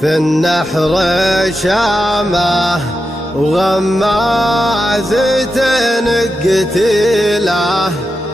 في النحر شامه وغمازة قتيله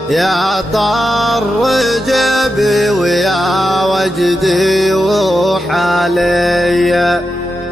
يا طر جبي ويا وجدي وحالي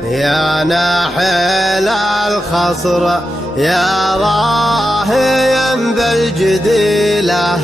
يا ناحل الخصر يا راهيا بالجديله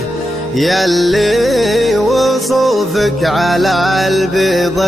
يلي وصوفك على البيض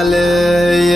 سلالي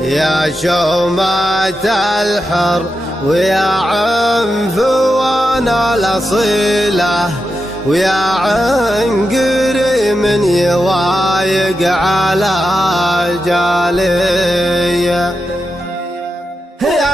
يا شومة الحر ويا عنفوان الأصيلة ويا عنقري من يوايق على جالي يا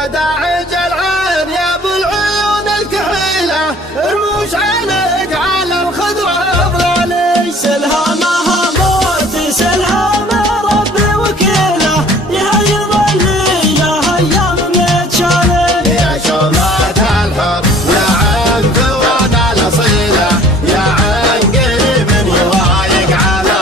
داعج العين يا ابو العيون الكحيلة رموش عينك على الخضرة افضلي سلهامها موتي سلهامها ربي وكيله يهيض الليله ايام متشالي يا شومة الحر يا عنفوان الأصيلة يا عنقري من يوايق على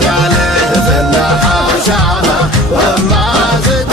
جالي في النحر شامه وغمازة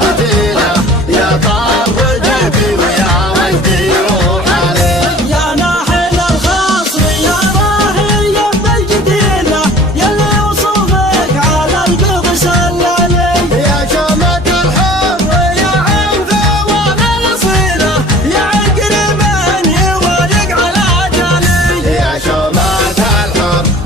قتيله يا طر جبي ويا وجدي وحالي يا ناحل الخصر يا راهي بالجديله يلي وصوفك على البيض سلالي يا شومة الحر يا عنفوان الأصيلة يا عقري من يوايق على جالي يا شومة الحر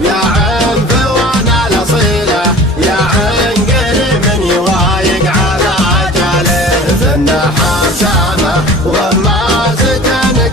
يا عنفوان الأصيلة يا عنقري من يوايق على جالي في النحر شامه وغمازة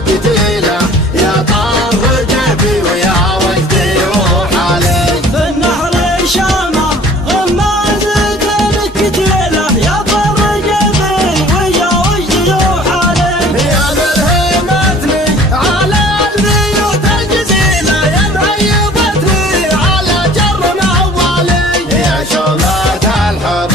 قتيله يا طر جبي ويا وجدي وحالي في النحر شامه غمازة الكتيله يا طر جبي ويا وجدي وحالي يا ملهمتني على البيوت الجزيلة يا مهيبتني على جر موالي يا شومة الحر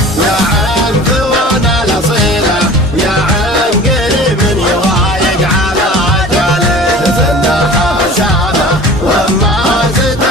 يا عنفوان الأصيلة يا عنقري من يوايق على جالي في النحر شامه وغمازة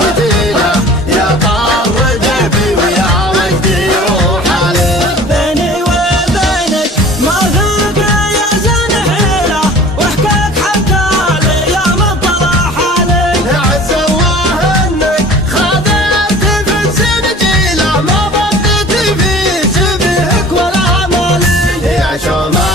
قتيله يا طر جبي ويا وجدي وحالي بيني وبينك ما فيك يا زين حيله واحكاك حتى الايام الطرح علي عز الله انك خذلت في السنجيله ما ضبطت في شبهك ولا مالي يا شومة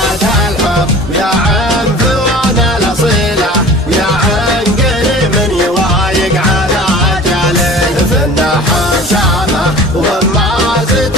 الحر يا عنفوان الأصيلة يا عنقري من يوايق على جالي في النحر شامه وغمازة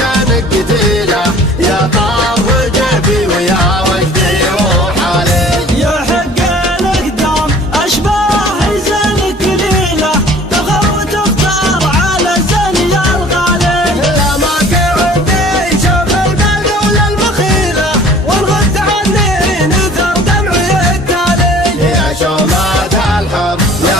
قتيله يا طر جبي ويا وجدي وحالي يا حق الاقدام اشباه زين كليله تغر وتختار على الزين يا الغالي لا ما عندي شوف البلد المخيلة والغد عني نثر دمعي التالي يا شومة الحر يا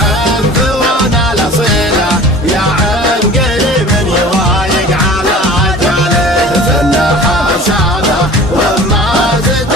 عنفوان الأصيلة يا عنقري من يوايق على جالي في النحر شامه وغمازة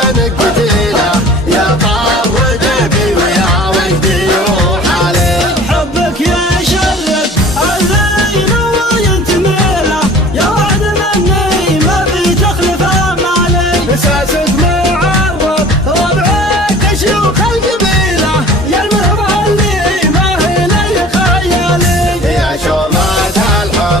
قتيله يا طر جبي ويا وجدي وحالي حبك يشرف الليل وينتميله يا وعد مني ما بتخلف امالي مساسك معرض ربعك شيوخ القبيلة يا المهبة اللي ما هي لي خيالي يا شومة الحر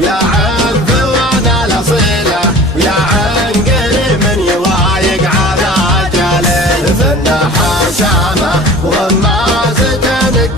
يا عنفوان الأصيلة يا عنقري من يوايق على جالي في النحر شامه وغمازة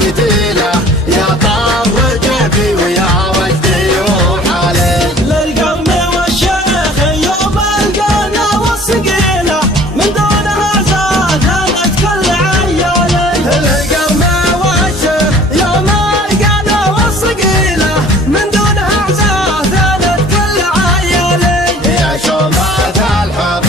قتيله يا طر جبي ويا وجدي وحالي للقرن والشيخ يوم القنا والثقيله من دونها زادت كل عيالي القرن والشيخ يوم القنا والصقيلة من دونها عزاه ثالث كل عيالي يا شومة الحر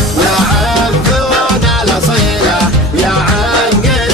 يا عنفوان الأصيلة يا عنقري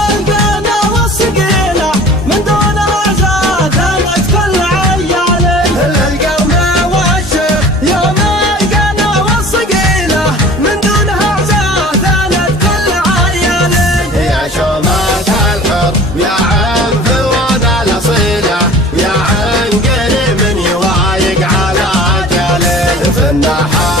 النحاس